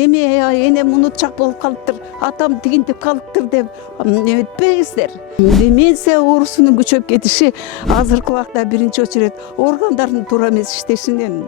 Эме энем унутчак болуп калыптыр, атам тигинтип калыптыр деп эметпеңиздер. Деменция оорусунун күчөп кетиши азыркы убакта биринчи очередь органдардын туура эмес иштешинен.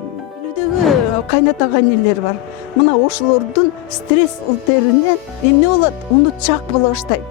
Үйдөгү кайната кайнелер бар. Мына ошолордун стресс үлтеринен эмне болот? Унутчак боло баштайт.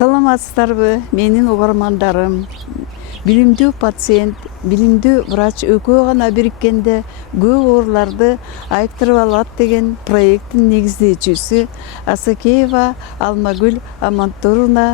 Саламатсыздарбы, менин угармандарым? Билимдүү пациент, билимдүү врач экөө гана бириккенде көп ооруларды айыктырып алат деген проекттин негиздөөчүсү Асакеева Алмагүл Амантуровна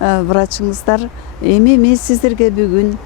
врачыңыздар. Эми мен сиздерге бүгүн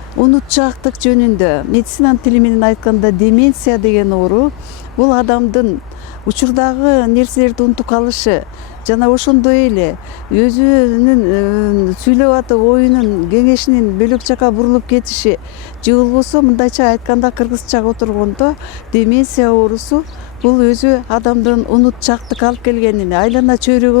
унутчактык жөнүндө, медицинанын тили менен айтканда деменция деген оору, бул адамдын учурдагы нерселерди унутуп калышы жана ошондой эле өзүнүн сүйлөп атып оюнун кеңешинин бөлөк жака бурулуп кетиши же болбосо мындайча айтканда кыргызча отургондо деменция оорусу бул өзү адамдын унутчактыкка алып келгенин, айлана чөйрөгө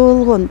болгон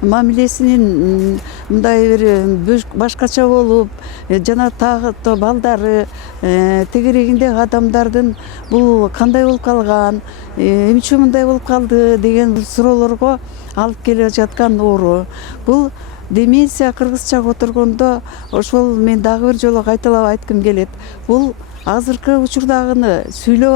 мамилесинин мындай бир башкача болуп, жана тагы балдары, тегерегиндеги адамдардын бул кандай болуп калган, эмче мындай болуп калды деген суроолорго алып келе жаткан оору. Бул деменция кыргызча отургондо ошол мен дагы бир жолу кайталап айткым келет. Бул азыркы учурдагыны сүйлөп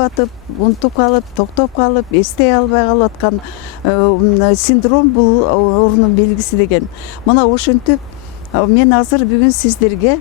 атып, унутуп калып, токтоп калып, эстей албай калып аткан синдром бул оорунун белгиси деген. Мына ошентип мен азыр бүгүн сиздерге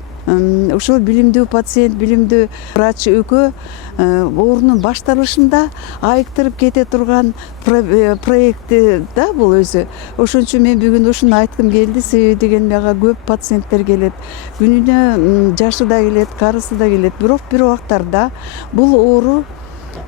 ошол билимдүү пациент, билимдүү врач экөө оорунун башталышында айыктырып кете турган проекти да бул өзү. Ошон үчүн мен бүгүн ушуну айткым келди, себеби деген мага көп пациенттер келет. Күнүнө жашы да келет, карысы да келет. Бирок бир убактарда бул оору,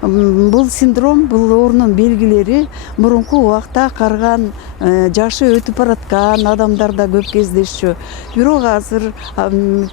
бул синдром, бул оорунун белгилери мурунку убакта карыган, жашы өтүп бараткан адамдарда көп кездешчү. Бирок азыр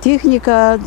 техника,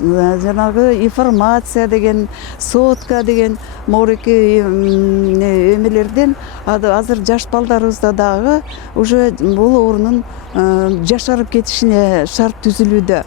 жанагы информация деген, сотка деген мореки эмелерден азыр жаш балдарыбызда дагы уже бул оорунун жашарып кетишине шарт түзүлүүдө.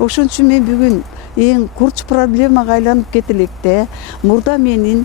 Ошон үчүн мен бүгүн эң курч проблемага айланып кетти электе мурда менин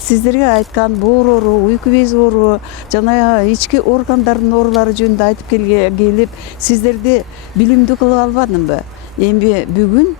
сиздерге айткан боор оору, уйку бези оору жана ички органдардын оорулары жөнүндө айтып келип сиздерди билимдүү кылып албадымбы? Эми бүгүн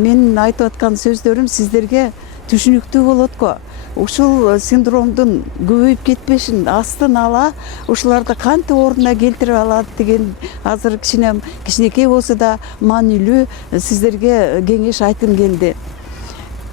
мен айтып аткан сөздөрүм сиздерге түшүнүктүү болот го. Ушул синдромдун көбөйүп кетпешин астын ала ушуларды кантип ордуна келтирип алат деген азыр кичинекей болсо да маанилүү сиздерге кеңеш айткым келди.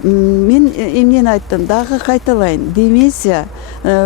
Мен эмнени айттым, дагы кайталайын. Деменция,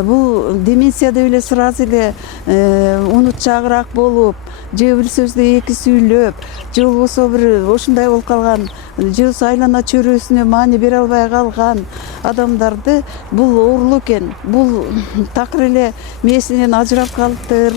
бул деменция деп эле сразу эле унутчагыраак болуп, же бир сөздү эки сүйлөп, же болбосо бир ошондой болуп калган, же болбосо айлана чөйрөсүнө маани бере албай калган адамдарды бул оорулуу экен. Бул такыр эле мээсинен ажырап калыптыр,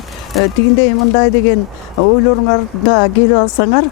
тигиндей мындай деген ойлоруңарга келип алсаңар,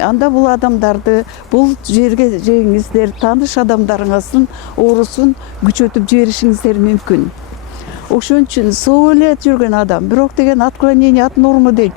анда бул адамдарды бул жерге жеңиңиздер, тааныш адамдарыңыздын оорусун күчөтүп жиберишиңиздер мүмкүн. Ошон үчүн соо эле жүргөн адам, бирок деген отклонение от нормы дейт.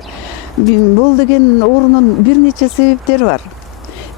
Бул деген оорунун бир нече себептери бар.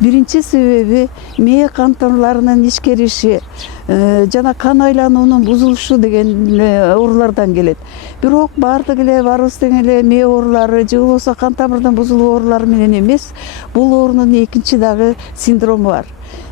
Биринчи себеби мээ кан тамырларынын ичкериши жана кан айлануунун бузулушу деген оорулардан келет. Бирок баардык эле баарыбыз тең эле мээ оорулары же болбосо кан тамырдын бузулуу оорулары менен эмес, бул оорунун экинчи дагы синдрому бар.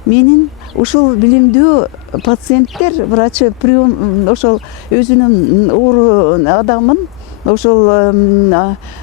Менин ушул билимдүү пациенттер, врач прием ошол өзүнүн оору адамын ошол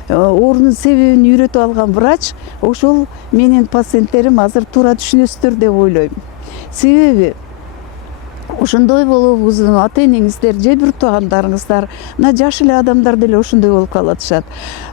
оорунун себебин үйрөтүп алган врач, ошол менин пациенттерим азыр туура түшүнөсүздөр деп ойлойм. Себеби ошондой болуп ата энеңиздер же бир туугандарыңыздар, мына жаш эле адамдар деле ошондой болуп калатышат.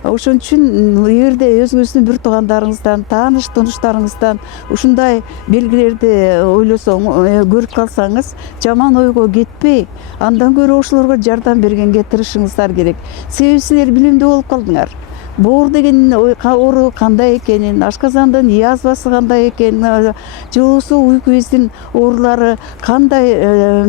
Ошон үчүн эгерде өзүңүздүн бир туугандарыңыздан, тааныш тунуштарыңыздан ушундай белгилерди ойлосоң, көрүп калсаңыз, жаман ойго кетпей, андан көрө ошолорго жардам бергенге тырышыңыздар керек. Себеби силер билимдүү болуп калдыңар. Боор деген оору кандай экенин, ашказандын язвасы кандай экенин, же болбосо уйку бездин оорулары кандай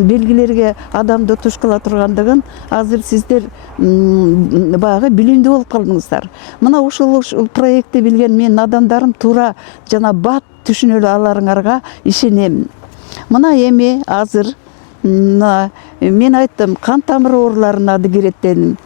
белгилерге адамды туш кыла тургандыгын азыр сиздер баягы билимдүү болуп калдыңыздар. Мына ушул проектти билген менин адамдарым туура жана бат түшүнө аларыңарга ишенем. Мына эми азыр мен айттым, кан тамыр ооруларына ады кирет дедим.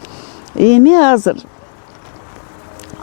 Эми азыр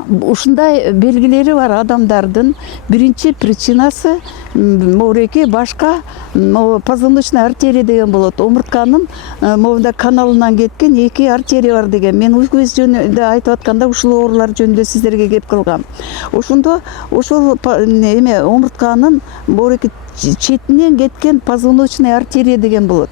ушундай белгилери бар адамдардын биринчи причинасы мореки башка позвоночный артерия деген болот. Омуртканын моунда каналынан кеткен эки артерия бар деген. Мен өз жөнүндө айтып атканда ушул оорулар жөнүндө сиздерге кеп кылгам. Ошондо ошол эме омуртканын мореки четинен кеткен позвоночный артерия деген болот.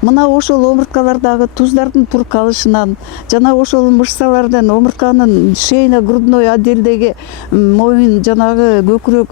Мына ошол омурткалардагы туздардын туруп калышынан жана ошол мышцалардан омуртканын шейно-грудной отделдеги моюн жанагы көкүрөк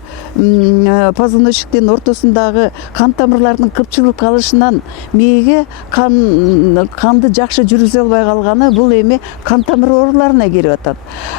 позвоночниктин ортосундагы кан тамырлардын кыпчылып калышынан мээге канды жакшы жүргүзө албай калганы бул эми кан тамыр ооруларына кирип атат.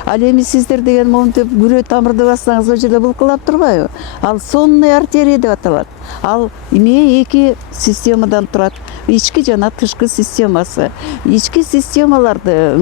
Ал эми сиздер деген монтип күрөө тамырды бассаңыз ол жерде булкулап турбайбы? Ал сонный артерия деп аталат. Ал мээ эки системадан турат. Ички жана тышкы системасы. Ички системаларды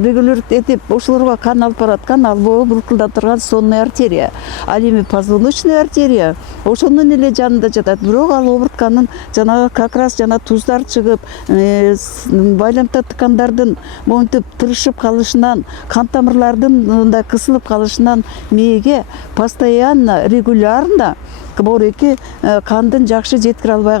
регулировать этип ошолорго кан алып бараткан албоо булкулдап турган сонный артерия. Ал эми позвоночный артерия ошонун эле жанында жатат. Бирок ал омуртканын жанагы как раз жана туздар чыгып, байланта ткандардын монтип тырышып калышынан, кан тамырлардын мындай кысылып калышынан мээге постоянно, регулярно мореки кандын жакшы жеткире албай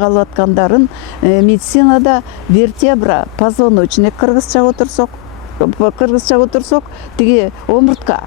калып аткандарын медицинада вертебра, позвоночник кыргызчага отурсок тиги омуртка.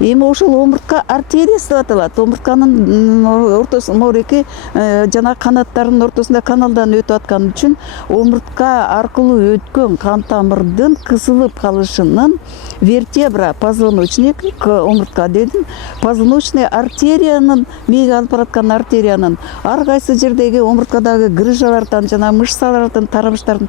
Эми ошол омуртка артериясы деп аталат. Омуртканын ортосу мореки жана канаттарынын ортосунда каналдан өтүп аткан үчүн омуртка аркылуу өткөн кан тамырдын кысылып калышынын вертебра, позвоночник, омуртка дедим, позвоночный артериянын мээге алып бараткан артериянын ар кайсы жердеги омурткадагы грыжалардан жана мышцалардын тарамыштардын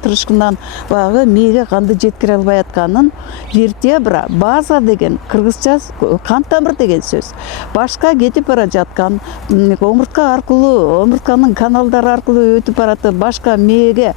тырышкынан баягы мээге канды жеткире албай атканын вертебра, база деген кыргызча кан тамыр деген сөз. Башка кетип бара жаткан омуртка аркылуу, омуртканын каналдары аркылуу өтүп баратып, башка мээге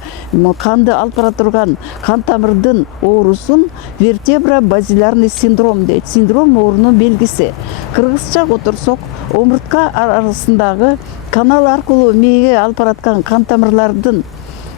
канды алып бара турган кан тамырдын оорусун вертебра базилярный синдром дейт. Синдром оорунун белгиси. Кыргызча отурсок, омуртка арасындагы канал аркылуу мээге алып бараткан кан тамырлардын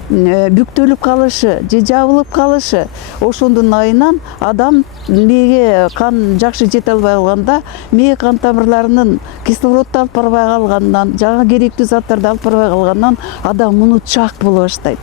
бүктөлүп калышы же жабылып калышы, ошондун айынан адам мээге кан жакшы жете албай калганда, мээ кан тамырларынын кислородду алып барбай калганынан, жаңы керектүү заттарды алып барбай калганынан адам унутчак боло баштайт.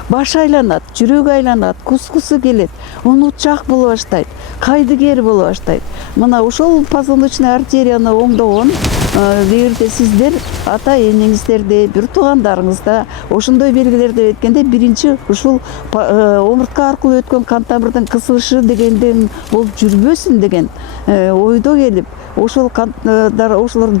Баш айланат, жүрөк айланат, кускусу келет, унутчак боло баштайт, кайдыгер боло баштайт. Мына ошол позвоночный артерияны оңдогон эгерде сиздер ата энеңиздерде, бир туугандарыңызда ошондой белгилерди өткөндө биринчи ушул омуртка аркылуу өткөн кан тамырдын кысылышы дегенден болуп жүрбөсүн деген ойдо келип, ошолорду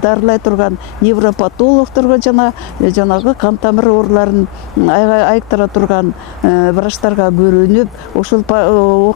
дарылай турган невропатологторго жанагы кан тамыр ооруларын айыктыра турган врачтарга көрүнүп, ошол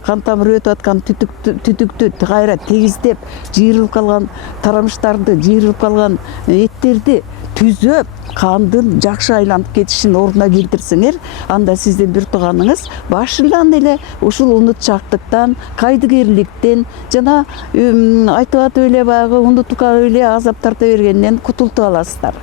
кан тамыр өтүп аткан түтүктү кайра тегиздеп, жыйрылып калган тарамыштарды, жыйрылып калган эттерди түзөп, кандын жакшы айланып кетишин ордуна келтирсеңер, анда сиздин бир тууганыңыз башынан эле ушул унутчактыктан, кайдыгерликтен жана айтып атып эле баягы унутуп эле азап тарта бергенден кутултуп аласыздар.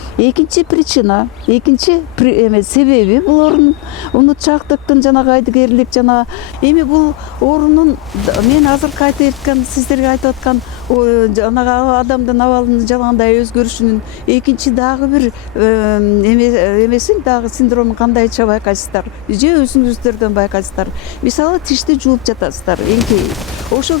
Экинчи причина, экинчи себеби бул оорунун унутчактыктын жана кайдыгерлик жана эми бул оорунун мен азыркы айтып аткан, сиздерге айтып аткан жанагы адамдын абалынын жалаңдай өзгөрүшүнүн экинчи дагы бир эмесин дагы синдромун кандайча байкайсыздар, же өзүңүздөрдөн байкайсыздар. Мисалы тишти жууп жатасыздар, эңкейип. Ошол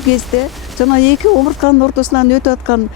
кезде жана эки омуртканын ортосунан өтүп аткан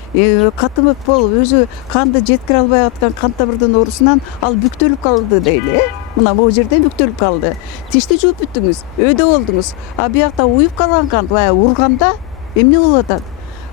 катымык болуп, өзү канды жеткире албай аткан кан тамырдын оорусунан ал бүктөлүп калды дейли. Мына бул жерде бүктөлүп калды. Тишти жууп бүттүңүз, өйдө болдуңуз. А биякта уюп калган кан баягы урганда эмне болуп атат?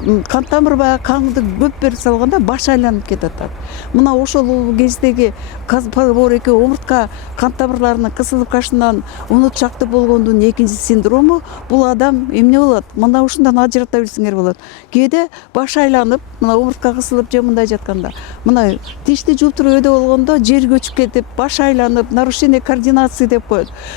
Кан тамыр баягы канды көп берип салганда баш айланып кетип атат. Мына ошол кездеги мореки омуртка кан тамырларынын кысылып калышынан унутчактуу болгондун экинчи синдрому бул адам эмне болот? Мына ушундан ажырата билсеңер болот. Кээде баш айланып, мына омуртка кысылып же мындай жатканда, мына тишти жууп туруп өйдө болгондо жер көчүп кетип, баш айланып, нарушение координации деп коет.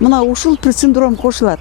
Мына ушул синдром кошулат.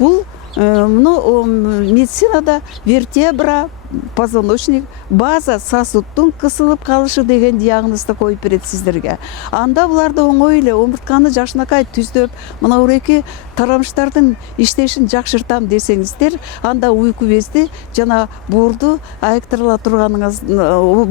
Бул медицинада вертебра, позвоночник, база сосудтун кысылып калышы деген диагнозду коюп берет сиздерге. Анда буларды оңой эле омуртканы жакшынакай түздөп, мына уреки тарамыштардын иштешин жакшыртам десеңиздер, анда уйку безди жана боорду айыктырыла турганыңыз,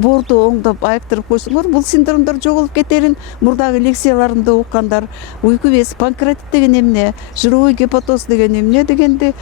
боорду оңдоп айыктырып койсоңор, бул синдромдор жоголуп кетерин мурдагы лекцияларымда уккандар. Уйку без, панкреатит деген эмне, жировой гепатоз деген эмне дегенди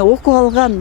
окуп алган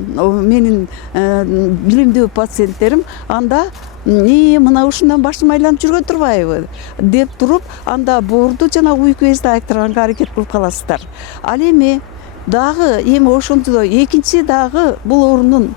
менин билимдүү пациенттерим анда мына ушундан башым айланып жүргөн турбайбы деп туруп, анда боорду жана уйку безди айыктырганга аракет кылып каласыздар. Ал эми дагы ошондо экинчи дагы бул оорунун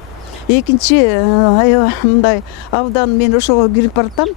экинчи мындай абдан мен ошого кирип баратам.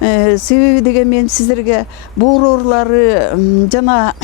Себеби деген мен сиздерге боор оорулары жана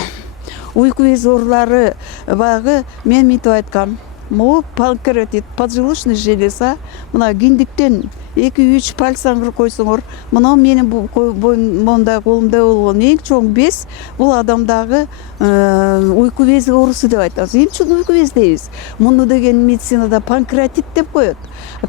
уйку без оорулары баягы мен мынтип айткам. Могу панкреатит, поджелудочный железа, мына киндиктен 2-3 пальц аңгыр койсоңор, мына менин моундай колумда болгон эң чоң без, бул адамдагы уйку бези оорусу деп айтабыз. Эмне үчүн уйку без дейбиз? Муну деген медицинада панкреатит деп коет.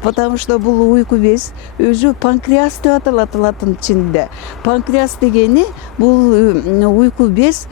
Потому что бул уйку без өзү панкреас деп аталат латын тилинде. Панкреас дегени бул уйку без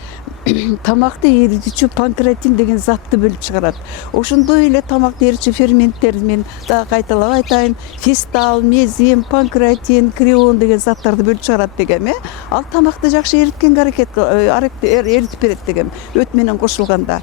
тамакты эритүүчү панкреатин деген затты бөлүп чыгарат. Ошондой эле тамакты эритүүчү ферменттер, мен дагы кайталап айтайын, фистал, мезим, панкреатин, крион деген заттарды бөлүп чыгарат дегем. Ал тамакты жакшы эриткенге эритип берет дегем, өт менен кошулганда.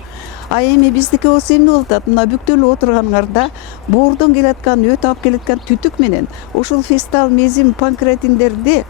А эми биздики болсо эмне болуп атат? Мына бүктөлүп отурганыңарда боордон келаткан, өт алып келаткан түтүк менен ошол фистал, мезим, панкреатиндерди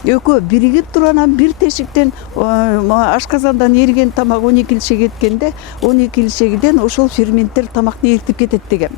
экөө биригип туруп, анан бир тешиктен ашказандан эриген тамак 12 илчеге кеткенде 12 илчегиден ошол ферменттер тамакты эритип кетет дегем.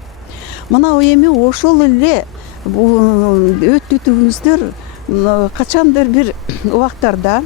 Мына эми ошол эле өт түтүгүңүздөр качандыр бир убактарда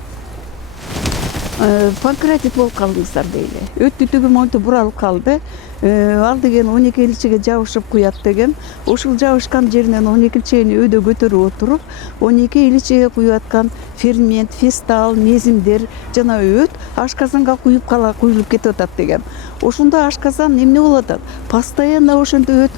панкреатит болуп калдыңыздар дейли. Өт түтүгү монтип буралып калды. Ал деген 12 илчеге жабышып куят дегем. Ошол жабышкан жеринен 12 илчени өйдө көтөрүп отуруп, 12 илчеге куюп аткан фермент, фистал, мезимдер жана өт ашказанга куюлуп кетип атат дегем. Ошондо ашказан эмне болуп атат? Постоянно ошондо өт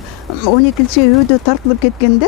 12 илче өйдө тартылып кеткенде,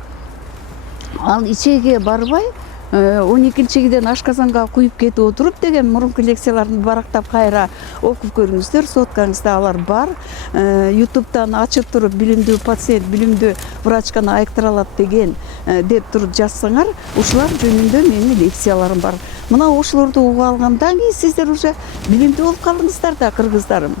ал ичеге барбай 12 илчегиден ашказанга куюп кетип отуруп деген мурунку лекцияларды барактап кайра окуп көрүңүздөр, соткаңызда алар бар. YouTube'дан ачып туруп билимдүү пациент, билимдүү врачканы айыктыра алат деген деп туруп жазсаңар, ушулар жөнүндө менин лекцияларым бар. Мына ошолорду угуп алгандан кийин сиздер уже билимдүү болуп калдыңыздар да, кыргыздарым.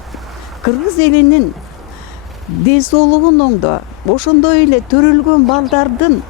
Кыргыз элинин ден соолугун оңдо, ошондой эле төрөлгөн балдардын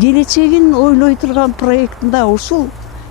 келечегин ойлой турган проектында ушул.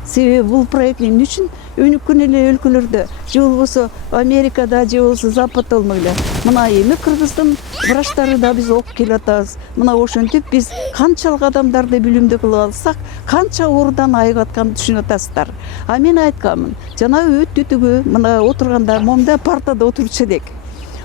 Себеби бул проект эмне үчүн өнүккөн эле өлкөлөрдө, же болбосо Америкада, же болбосо Западта болмой эле. Мына эми Кыргыздын врачтары да биз окуп келип атабыз. Мына ошентип биз канчалык адамдарды билимдүү кылып алсак, канча оорудан айыгып атканын түшүнүп атасыздар. А мен айтканмын, жана өт түтүгү мына отурганда момда партада отурчу элек.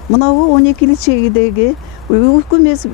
Мына 12 илчегидеги уйку без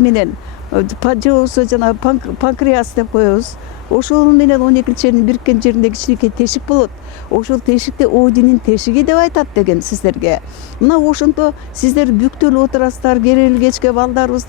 менен же болбосо жана панкреас деп коебуз. Ошол менен 12 илченин бириккен жеринде кичинекей тешик болот. Ошол тешикти Одинин тешиги деп айтат дегем сиздерге. Мына ошондо сиздер бүктөлүп отурасыздар, керели кечке балдарыбыз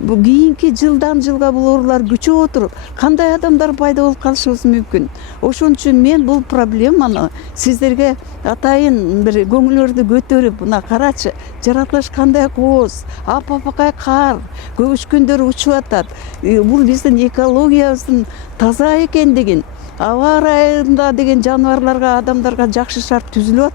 кийинки жылдан жылга бул оорулар күчөп отуруп, кандай адамдар пайда болуп калышыбыз мүмкүн. Ошон үчүн мен бул проблеманы сиздерге атайын бир көңүлүңөрдү көтөрүп, мына карачы, жаратылыш кандай кооз, апапакай кар, көчкөндөр учуп атат. Бул биздин экологиябыздын таза экендигин, аба ырайында деген жаныбарларга, адамдарга жакшы шарт түзүлүп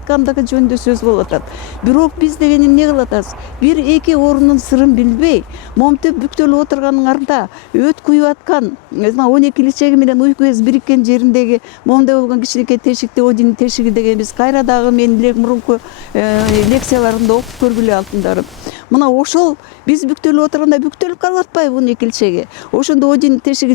аткандыгы жөнүндө сөз болуп атат. Бирок биз деген эмне кылып атабыз? Бир эки оорунун сырын билбей, момтеп бүктөлүп отурганыңарда өт куюп аткан, 12 илчеги менен уйку без бириккен жериндеги момда болгон кичинекей тешикти Одинин тешиги деген биз кайра дагы менин мурунку лекцияларымда окуп көргүлө алтындарым. Мына ошол биз бүктөлүп отурганда бүктөлүп калып атпайбы 12 илчеги? Ошондо Одинин тешиги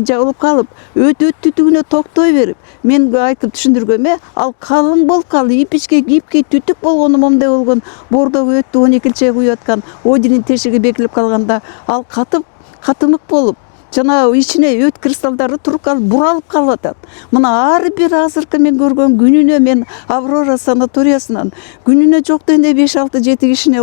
жабылып калып, өт түтүгүнө токтой берип, мен айтып түшүндүргөм, ал калың болуп калды, ипичке кипкей түтүк болгону момдай болгон боордогу өттү 12 илчеге куюп аткан Одинин тешиги бекилип калганда, ал катымык болуп, жана ичине өт кристалдары туруп калып буралып калып атат. Мына ар бир азыркы мен көргөн күнүнө мен Аврора санаториясынан күнүнө жок дегенде 5-6-7 кишине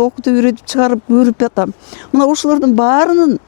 окутуп үйрөтүп чыгарып көрүп атам. Мына ошолордун баарынын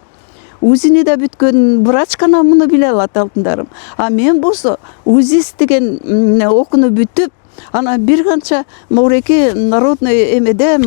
УЗИни да бүткөн врач гана муну биле алат алтындарым. А мен болсо УЗИС деген окууну бүтүп, ана бир канча мореки народный эмеде,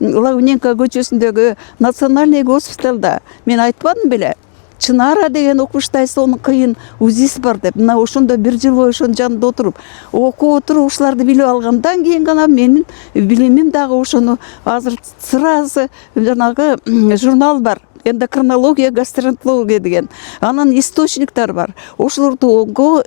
Лавненко көчөсүндөгү национальный госпиталда мен айтпадым беле. Чынара деген окуштайсы сонун кыйын УЗИС бар деп. Мына ошондо бир жыл бою ошонун жанында отуруп, окуп отуруп ушуларды билип алгандан кийин гана менин билимим дагы ошону азыр сразу жанагы журнал бар. Эндокринология, гастроэнтерология деген. Анан источниктер бар. Ошолорду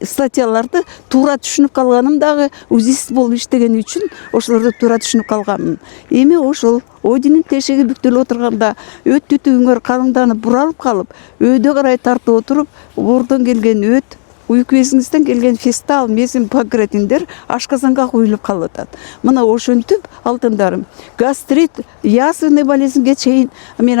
статьяларды туура түшүнүп калганым дагы УЗИС болуп иштеген үчүн ошолорду туура түшүнүп калганмын. Эми ошол Одинин тешеги бүктөлүп отурганда өт түтүңөр калыңданып буралып калып, өйдө карай тартып отуруп, оордон келген өт, уйку безиңизден келген фистал, мезим, панкреатиндер ашказанга куюлуп калып атат. Мына ошентип алтындарым, гастрит, язвенный болезньге чейин мен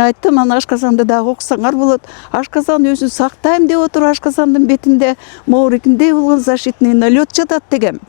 айттым, ана ашказанды дагы окусаңар болот. Ашказан өзүн сактайм деп отуруп, ашказандын бетинде моурекиндей болгон защитный налет жатат дегем.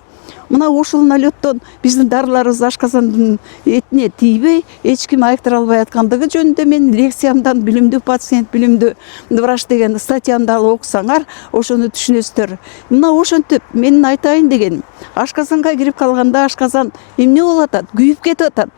Мына ошол налеттон биздин дарыларыбыз ашказандын этине тийбей, эч ким айыктыра албай аткандыгы жөнүндө мен лекциямдан билимдүү пациент, билимдүү врач деген статьямды алып окусаңар, ошону түшүнөсүздөр. Мына ошентип менин айтайын дегеним, ашказанга кирип калганда ашказан эмне болуп атат? Күйүп кетип атат.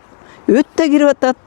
Өт да кирип атат.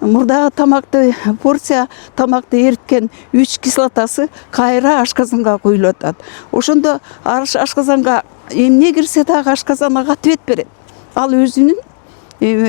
Мурдагы тамакты, порция тамакты эриткен 3 кислотасы кайра ашказанга куюлуп атат. Ошондо ашказанга эмне кирсе дагы ашказан ага ответ берет. Ал өзүнүн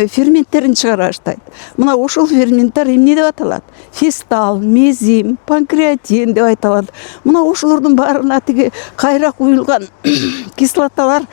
ферменттерин чыгара баштайт. Мына ошол ферменттер эмне деп аталат? Фистал, мезим, панкреатин деп айтылат. Мына ошолордун баарына тиги кайра куюлган кислоталар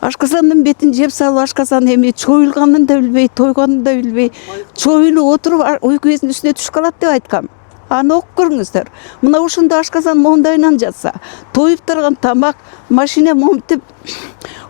ашказандын бетин жеп салып, ашказан эми чоюлганын да билбей, тойгонун да билбей, чоюлуп отуруп уйку безинин үстүнө түшүп калат деп айткам. Аны окуп көрүңүздөр. Мына ошондо ашказан моундайынан жатса, тоюп турган тамак машина момтип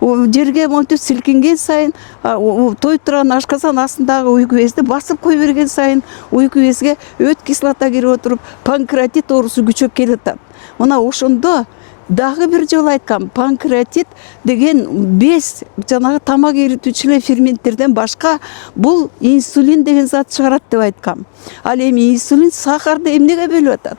жерге момтип силкинген сайын, тоюп турган ашказан астындагы уйку безди басып кой берген сайын, уйку безге өт кислота кирип отуруп, панкреатит оорусу күчөп келатат. Мына ошондо дагы бир жолу айткам, панкреатит деген без жанагы тамак эритүүчү ферменттерден башка бул инсулин деген зат чыгарат деп айткам. Ал эми инсулин сахарды эмнеге бөлүп атат?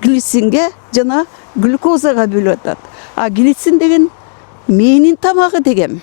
Глицинге жана глюкозага бөлүп атат. А глицин деген менин тамагы дегем.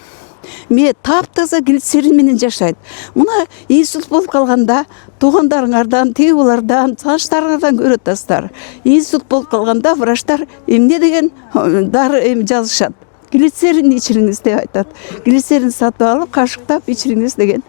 Ме таптаза глицерин менен жашайт. Мына инсульт болуп калганда туугандарыңардан, тиги булардан, тааныштарыңардан көрүп атасыздар. Инсульт болуп калганда врачтар эмне деген дары жазышат. Глицерин ичириңиз деп айтат. Глицерин сатып алып, кашыктап ичириңиз деген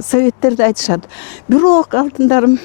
советтерди айтышат. Бирок алтындарым,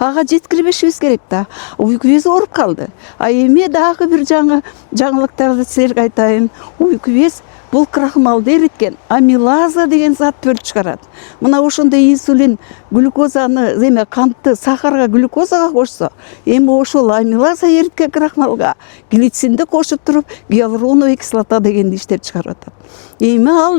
ага жеткирбешибиз керек да. Уйку бези ооруп калды. А эми дагы бир жаңылыктарды силерге айтайын. Уйку без бул крахмалды эриткен амилаза деген зат бөлүп чыгарат. Мына ошондо инсулин глюкозаны, эме кантты сахарга глюкозага кошсо, эми ошол амилаза эриткен крахмалга глицинди кошуп туруп, гиалуроновый кислота дегенди иштеп чыгарып атат. Эми ал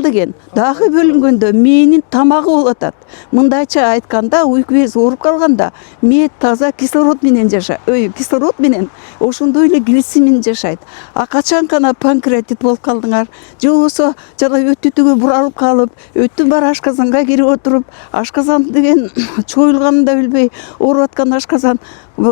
деген дагы бөлүнгөндө менин тамагы болуп атат. Мындайча айтканда, уйку бези ооруп калганда, ме таза кислород менен кислород менен ошондой эле глицин менен жашайт. А качан гана панкреатит болуп калдыңар, же болбосо жана өт түтүгү буралып калып, өттүн баары ашказанга кирип отуруп, ашказан деген чоюлганын да билбей ооруп аткан ашказан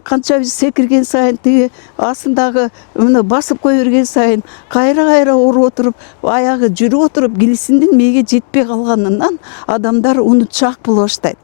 канча секирген сайын, тиги астындагы муну басып кой берген сайын кайра ооруп отуруп, аягы жүрүп отуруп, глициндин мээге жетпей калганынан адамдар унутчаак боло баштайт.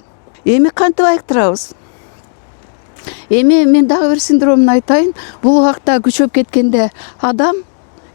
Эми кантип айыктырабыз? Эми мен дагы бир синдромун айтайын. Бул убакта күчөп кеткенде адам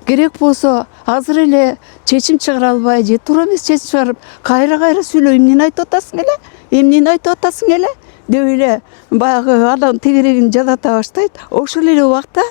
керек болсо азыр эле чечим чыгара албай, же туура эмес чечим чыгарып, кайра сүйлөп, эмнени айтып атасың эле? Эмнени айтып атасың эле? Деп эле баягы адам тегерегин жадата баштайт. Ошол эле убакта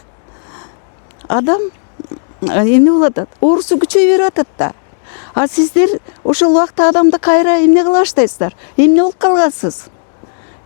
адам эмне болуп атат? Оорусу күчөй берип атат да. А сиздер ошол убакта адамды кайра эмне кыла баштайсыздар? Эмне болуп калгансыз?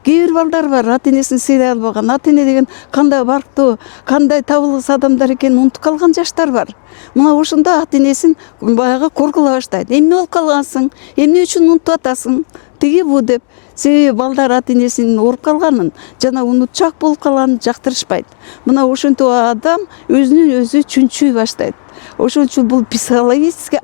Кээ бир балдар бар, ата-энесин сыйлай албаган, ата-эне деген кандай барктуу, кандай табылгыс адамдар экенин унутуп калган жаштар бар. Мына ошондо ата-энесин баягы коргулай баштайт. Эмне болуп калгансың? Эмне үчүн унутуп атасың? тиги бу деп. Себеби балдар ата энесинин ооруп калганын жана унутчак болуп калганын жактырышпайт. Мына ошентип адам өзүнүн өзү чүнчүй баштайт. Ошон үчүн бул психологический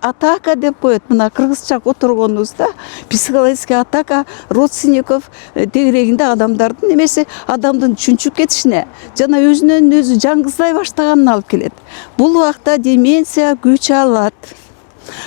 атака деп коет. Мына кыргызча которгонубузда психологический атака родственников тегерегинде адамдардын эмеси адамдын чүнчүп кетишине жана өзүнөн өзү жаңгыздай баштаганына алып келет. Бул убакта деменция күч алат.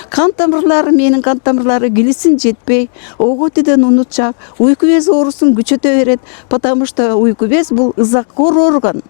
Кан тамырлары, менин кан тамырлары глицин жетпей, ого тиден унутчак, уйку без оорусун күчөтө берет, потому что уйку без бул ызакор орган.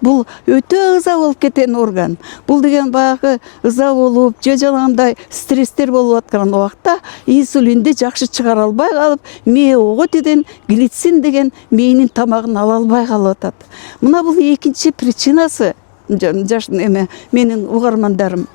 Бул өтө ыза болуп кеткен орган. Бул деген баягы ыза болуп, же жанагындай стресстер болуп аткан убакта инсулинди жакшы чыгара албай калып, мээ ого тиден глицин деген мээнин тамагын ала албай калып атат. Мына бул экинчи причинасы, менин угармандарым.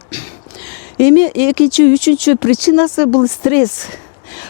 Эми экинчи, үчүнчү причинасы бул стресс.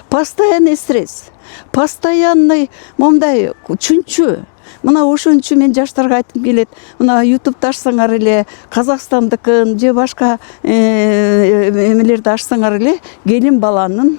Постоянный стресс. Постоянный момдай чүнчү. Мына ошон үчүн мен жаштарга айтып келет. Мына YouTube'да ачсаңар эле, Казакстандыкын же башка эмелерди ачсаңар эле, келин баланын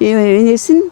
энесин,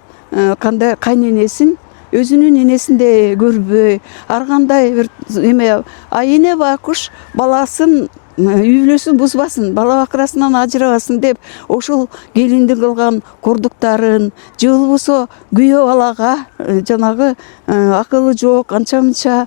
кандай кайненесин өзүнүн энесиндей көрбөй, ар кандай бир эме, эне бакуш баласын үй бүлөсүн бузбасын, бала бакырасынан ажырабасын деп ошол келиндин кылган кордуктарын же болбосо күйөө балага жанагы акылы жок, анча мынча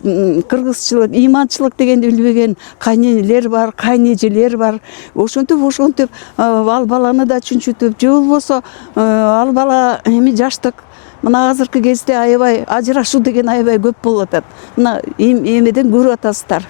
кыргызчылык, иманчылык дегенди билбеген кайненелер бар, кайнежелер бар. Ошентип ал баланы да чүнчүтүп, же болбосо ал бала эми жаштык. Мына азыркы кезде аябай ажырашуу деген аябай көп болуп атат. Мына эмеден көрүп атасыздар.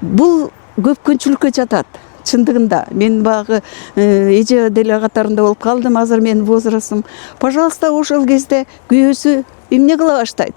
Бул көпкөнчүлүккө жатат. Чындыгында мен багы эже деле катарында болуп калдым, азыр менин возрастым. Пожалуйста, ошол кезде күйөөсү эмне кыла баштайт?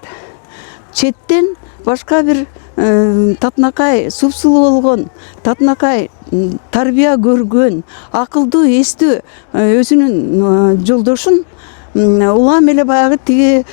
Четтен башка бир татынакай, супсулуу болгон, татынакай тарбия көргөн, акылдуу, эстүү өзүнүн жолдошун улам эле баягы тиги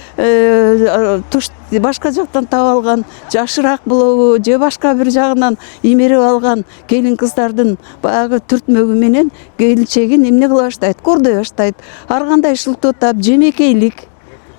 башка жактан таап алган, жашыраак болобу же башка бир жагынан имерип алган келин кыздардын баягы түртмөгү менен келинчегин эмне кыла баштайт? Кордой баштайт. Ар кандай шылтоотап, жемекейлик.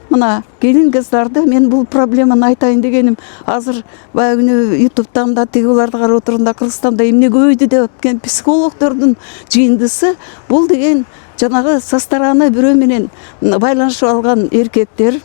Мына келин кыздарды мен бул проблеманы айтайын дегеним, азыр баягы күнү YouTube'дан да тиги буларды карап отурганда Кыргызстанда эмне көбөйдү деп аткан психологдордун жыйындысы бул деген жанагы со стороны бирөө менен байланышып алган эркектер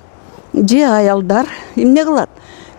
же аялдар эмне кылат?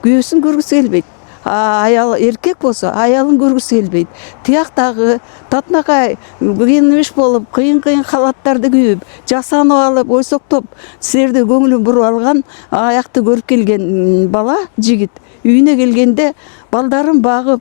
Күйөөсүн көргүсү келбейт. Аял эркек болсо аялын көргүсү келбейт. Тияктагы татынакай кыйын болуп, кыйын халаттарды кийип, жасанып алып, ойсоктоп, силерди көңүлүн буруп алган аякты көрүп келген бала, жигит үйүнө келгенде балдарын багып,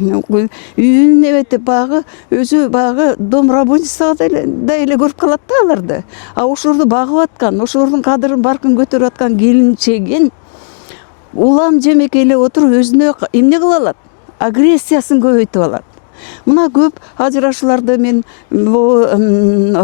үйүн эметип багы өзү багы дом работницадай эле көрүп калат да аларды. Ошолорду багып аткан, ошолордун кадырын баркын көтөрүп аткан келинчегин улам жемекейлеп отуруп өзүнө эмне кыла алат? Агрессиясын көбөйтүп алат. Мына көп ажырашууларды мен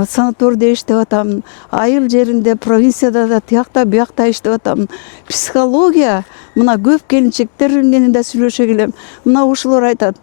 санаторийде иштеп атам, айыл жеринде, провинцияда да, тиякта, буякта иштеп атам. Психология, мына көп келинчектер менен да сүйлөшө келем. Мына ошолор айтат.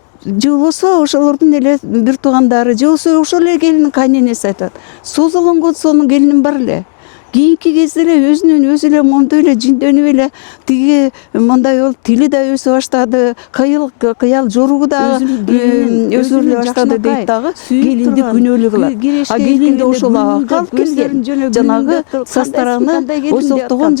Же болбосо ошолордун эле бир туугандары, же болбосо ошол эле келиндин кайненеси айтат. Созулонгон сонун келиним бар эле. Кийинки кезде эле өзүнүн өзү эле мондой эле жиндөнүп эле тиги мындай болуп тили да өсө баштады, кыял жоругу да өзгөрүлө баштады дейт дагы. Келинди күнөөлүү кылат. Келинди ошол алып келген жанагы со стороны ойсоктогон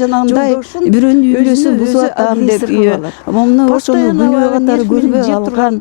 жанагындай бирөөнүн үй бүлөсүн бузуп атам деп, муну ошону күнөө катары көрбөй алган,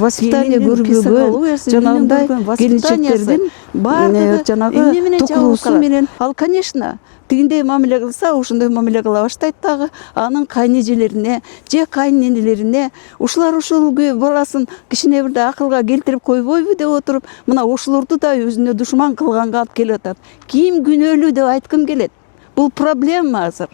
воспитание көрбөгөн жанагындай келинчектердин жанагы тукулуусу менен ал, конечно, тигиндей мамиле кылса, ошондой мамиле кыла баштайт дагы. Анын кайнежелерине же кайненелерине ушулар ошол баласын кичине бирде акылга келтирип койбойбу деп отуруп, мына ошолорду да өзүнө душман кылганга алып келип атат. Ким күнөөлүү деп айткым келет. Бул проблема азыр.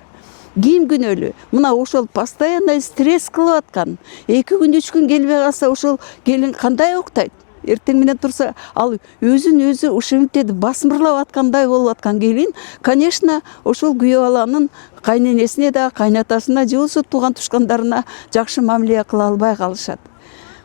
Ким күнөөлүү? Мына ошол постоянно стресс кылып аткан. 2 күн 3 күн келбей калса ошол келин кандай уктайт? Эртең менен турса, ал өзүн өзү ушинтип басмырлап аткандай болуп аткан келин, конечно, ошол күйөө баланын кайненесине да, кайнатасына же болбосо тууган тушкандарына жакшы мамиле кыла албай калышат.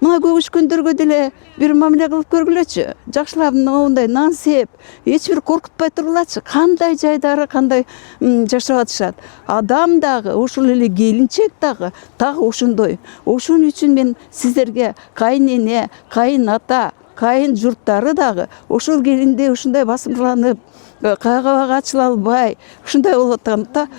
Мына көгүшкөндөргө деле бир мамиле кылып көргүлөчү. Жакшылап моундай нан сеп, эч бир коркутпай тургулачы. Кандай жайдары, кандай жашап атышат. Адам дагы, ошол эле келинчек дагы ошондой. Ошон үчүн мен сиздерге кайын эне, кайын ата, кайын журттары дагы ошол келинде ушундай басымдалып, кайгыбага ачыла албай, ушундай болуп атканда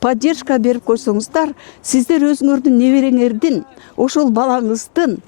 поддержка берип койсоңуздар, сиздер өзүңөрдүн небереңердин, ошол балаңыздын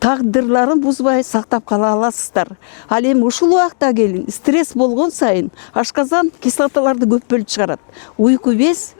тагдырларын бузбай сактап кала аласыздар. Ал эми ушул убакта келин стресс болгон сайын ашказан кислоталарды көп бөлүп чыгарат. Уйку без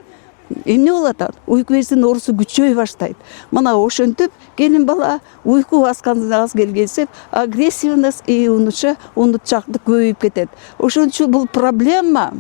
эмне болот? Уйку бездин оорусу күчөй баштайт. Мына ошентип келин бала уйку баскан аз келгенсеп агрессивность и унутчактык көбөйүп кетет. Ошон үчүн бул проблема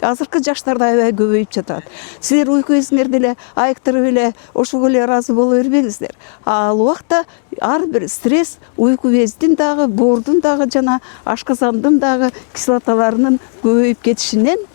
азыркы жаштарда аябай көбөйүп жатат. Силер уйку безиңер деле айыктырып эле ошого эле ыраазы боло бербеңиздер. Ал убакта ар бир стресс уйку бездин дагы, боордун дагы жана ашказандын дагы кислоталарынын көбөйүп кетишинен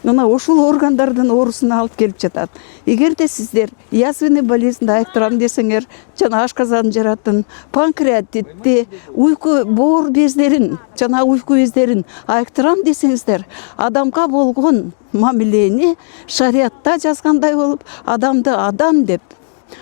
мына ушул органдардын оорусуна алып келип жатат. Эгерде сиздер язвенный болезньди айыктырам десеңер, жана ашказан жаратын, панкреатитти, уйку боор бездерин, жана уйку бездерин айыктырам десеңиздер, адамга болгон мамилени шариатта жазгандай болуп, адамды адам деп,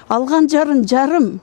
алган жарын жарым,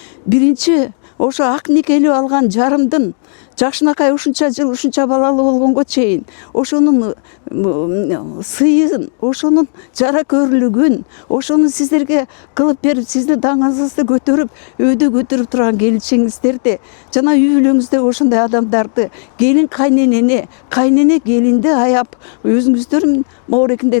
биринчи ошо ак никелүү алган жарымдын жакшынакай ушунча жыл ушунча балалуу болгонго чейин ошонун сыйын, ошонун жара көрүлүгүн, ошону сиздерге кылып берип, сиздин даңазыңызды көтөрүп, өйдө көтөрүп турган келинчеңиздерди жана үй бүлөңүздө ошондой адамдарды, келин кайненени, кайнене келинди аяп, өзүңүздөр моорекиндей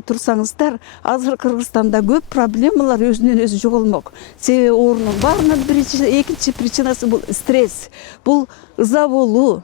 турсаңыздар, азыр Кыргызстанда көп проблемалар өзүнөн өзү жоголмок. Себеби оорунун баарынын экинчи причинасы бул стресс, бул ыза болуу,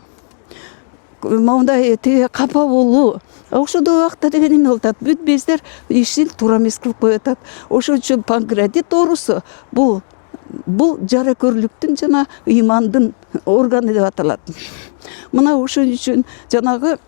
моундай капа болуу. Ошондой убакта деген эмне болуп атат? Бүт бездер ишин туура эмес кылып коюп атат. Ошон үчүн панкреатит оорусу бул жара көрүлүктүн жана ыймандын органы деп аталат. Мына ошон үчүн жанагы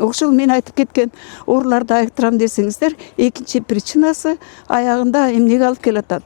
ошол мен айтып кеткен ооруларды айыктырам десеңиздер, экинчи причинасы аягында эмнеге алып келатат?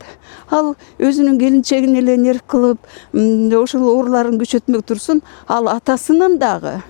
Ал өзүнүн келинчегин эле нерв кылып, ошол ооруларын күчөтмөк турсун, ал атасынын дагы,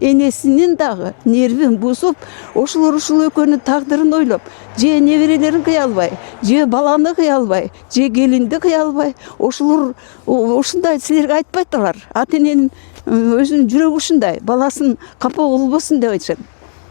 энесинин дагы нервин бузуп, ошолор ушул экөөнүн тагдырын ойлоп, же неберелерин кыя албай, же баланы кыя албай, же келинди кыя албай, ошолор ушундай силерге айтпайдылар. Ата-эненин өзүнүн жүрөгү ушундай, баласын капа болбосун деп айтышат.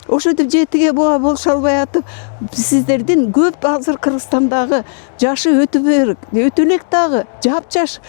Ошентип же тиге буга болуша албай атып, сиздердин көп азыр Кыргызстандагы жашы өтө элек дагы жапжаш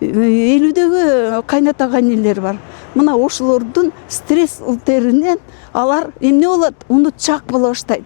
50-дөгү кайната кайнелер бар. Мына ошолордун стресс ылтеринен алар эмне болот? Унутчак боло баштайт.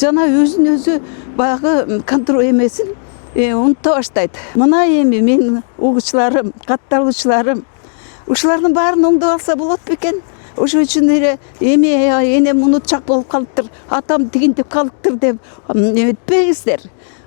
Жана өзүн өзү баягы контроль эмесин унута баштайт. Мына эми менин угуучуларым, катталуучуларым, ушулардын баарын оңдоп алса болот бекен? Ошон үчүн эле эми энем унутчак болуп калыптыр, атам тигинтип калыптыр деп эметпеңиздер.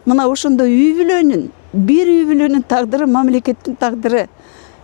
Мына ошондой үй бүлөнүн, бир үй бүлөнүн тагдыры мамлекеттин тагдыры.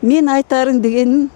Мен айтарым дегеним,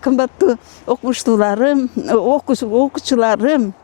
кымбаттуу окумуштууларым, окуучуларым,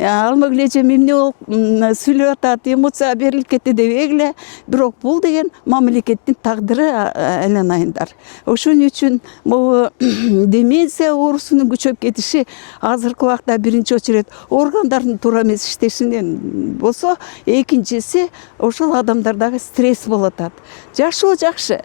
алма келечем эмне болуп сүйлөп атат, эмоция берилип кетти дебегиле, бирок бул деген мамлекеттин тагдыры айланайындар. Ошон үчүн могу деменция оорусунун күчөп кетиши азыркы убакта биринчи очередь органдардын туура эмес иштешинен болсо, экинчиси ошол адамдардагы стресс болуп атат. Жашоо жакшы.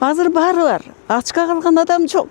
Азыр баары бар. Ачка калган адам жок.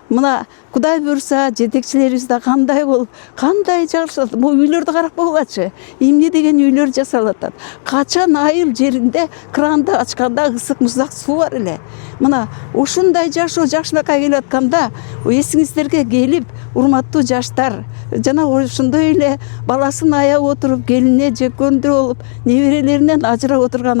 Мына Кудай буйрса, жетекчилерибиз да кандай болуп, кандай жашашат. Бул үйлөрдү карап койгулачы. Эмне деген үйлөр жасалып атат. Качан айыл жеринде кранды ачканда ысык муздак суу бар эле. Мына ушундай жашоо жакшынакай келип атканда, эсиңиздерге келип, урматтуу жаштар, жана ошондой эле баласын аяп отуруп, келине жеккөндөр болуп, неберелеринен ажырап отурган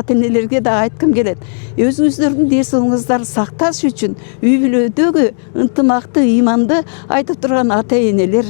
ата-энелерге да айткым келет. Өзүңүздөрдүн ден соолугуңуздарды сакташ үчүн үй бүлөдөгү ынтымакты, ыйманды айтып турган ата-энелер,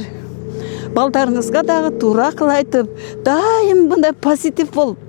балдарыңызга дагы туура акыл айтып, дайым мындай позитив болуп,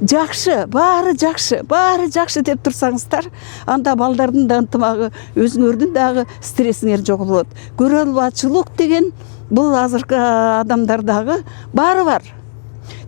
жакшы, баары жакшы деп турсаңыздар, анда балдардын да ынтымагы, өзүңөрдүн дагы стрессиңер жок болот. Көрө албачылык деген бул азыркы адамдардагы баары бар.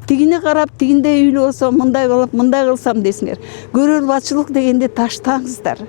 Тигине карап, тигиндей үйлүү болсом, мындай болуп, мындай кылсам десиңер. Көрө албачылык дегенди таштаңыздар.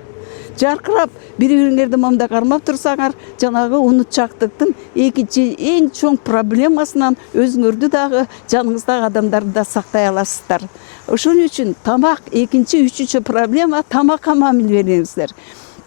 жаркырап бири бириңерди момда кармап турсаңар жанагы унутчактыктын экинчи эң чоң проблемасынан өзүңөрдү дагы жаныңыздагы адамдарды да сактай аласыздар. Ошон үчүн тамак экинчи үчүнчү проблема тамакка мамиле бериңиздер.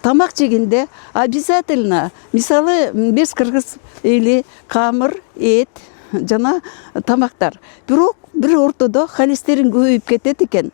Тамак жегенде обязательно мисалы биз кыргыз эли камыр, эт жана тамактар. Бирок бир ортодо холестерин көбөйүп кетет экен.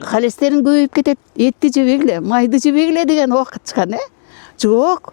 Холестерин көбөйүп кетет, этти жебегиле, майды жебегиле деген убакыт чыккан, Жок.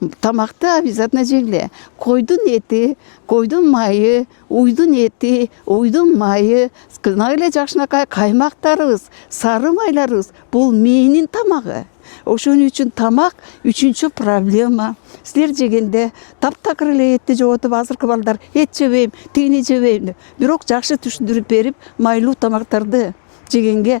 Тамакты обязательно жегиле. Койдун эти, койдун майы, уйдун эти, уйдун майы, кына эле жакшынакай каймактарыбыз, сары майларыбыз бул мээнин тамагы. Ошон үчүн тамак үчүнчү проблема. Силер жегенде таптакыр эле этти жоготуп, азыркы балдар эт жебейм, тигини жебейм. Бирок жакшы түшүндүрүп берип, майлуу тамактарды жегенге,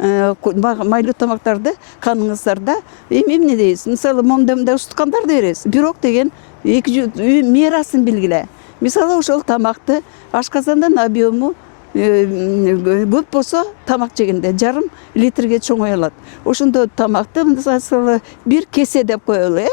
майлуу тамактарды каныңыздарда эмне дейсиз? Мисалы момдамда устукандарды бересиз. Бирок деген мерасын билгиле. Мисалы ошол тамакты ашказандан объему көп болсо тамак жегенде жарым литрге чоңой Ошондо тамакты мисалы бир кесе деп коелу,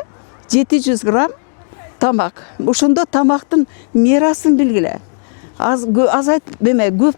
700 грамм тамак. Ошондо тамактын мерасын билгиле. Азайтып көп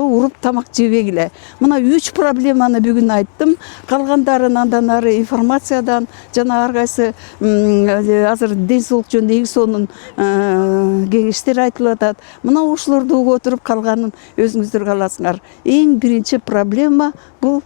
уруп тамак жебегиле. Мына 3 проблеманы бүгүн айттым. Калгандарын андан ары информациядан жана ар кайсы азыр ден соолук жөнүндө ИГСОнун кеңештери айтылып атат. Мына ушуларды угуп отуруп калганын өзүңүздөр каласыңар. Эң биринчи проблема бул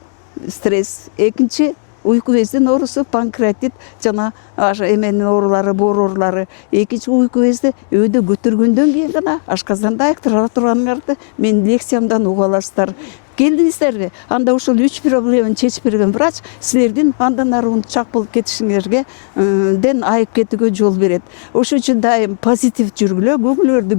стресс. Экинчи уйку бездин оорусу, панкреатит жана эменин оорулары, боор оорулары. Экинчи уйку безди өйдө көтөргөндөн кийин гана ашказанда айыктыра турганыңарды мен лекциямдан угуп аласыздар. Келдиңиздерби? Анда ушул 3 проблеманы чечип берген врач силердин андан ары унутчак болуп кетишиңерге ден айып кетүүгө жол берет. Ошон үчүн дайым позитив жүргүлө, көңүлүңөрдү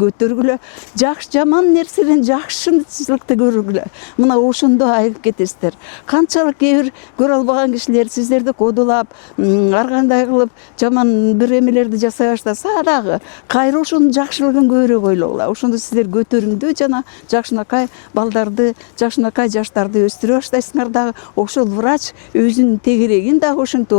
көтөргүлө, жакшы жаман нерседен жакшылыкты көргүлө. Мына ошондо айып кетесиздер. Канчалык кээ бир көрө албаган кишилер сиздерди кодулап, ар кандай кылып жаман бир эмелерди жасай баштаса дагы кайра ошонун жакшылыгын көбүрөөк ойлогула. Ошондо сиздер көтөрүмдүү жана жакшынакай балдарды, жакшынакай жаштарды өстүрө баштайсыңар дагы. Ошол врач өзүнүн тегерегин дагы ошентип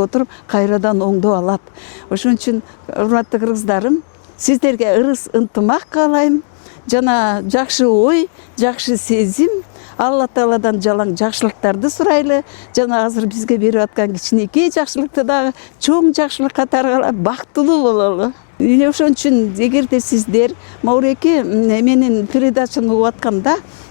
отуруп кайрадан оңдоп алат. Ошон үчүн урматтуу кыргыздарым, сиздерге ырыс ынтымак каалайм. Жана жакшы ой, жакшы сезим, Алла Тааладан жалаң жакшылыктарды сурайлы. Жана азыр бизге берип аткан кичинекей жакшылыкты дагы чоң жакшылык катары кылып бактылуу бололу. Ошон үчүн эгерде сиздер Мауреки менин передачаны угуп атканда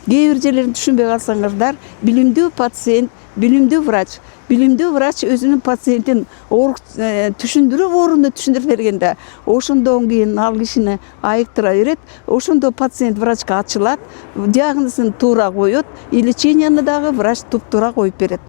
кээ бир жерлерин түшүнбөй калсаңыздар, билимдүү пациент, билимдүү врач. Билимдүү врач өзүнүн пациентин түшүндүрүп, ооруну түшүндүрүп бергенде, ошондон кийин ал кишини айыктыра берет. Ошондо пациент врачка ачылат, диагнозун туура коет, и леченияны дагы врач туп-туура коюп берет.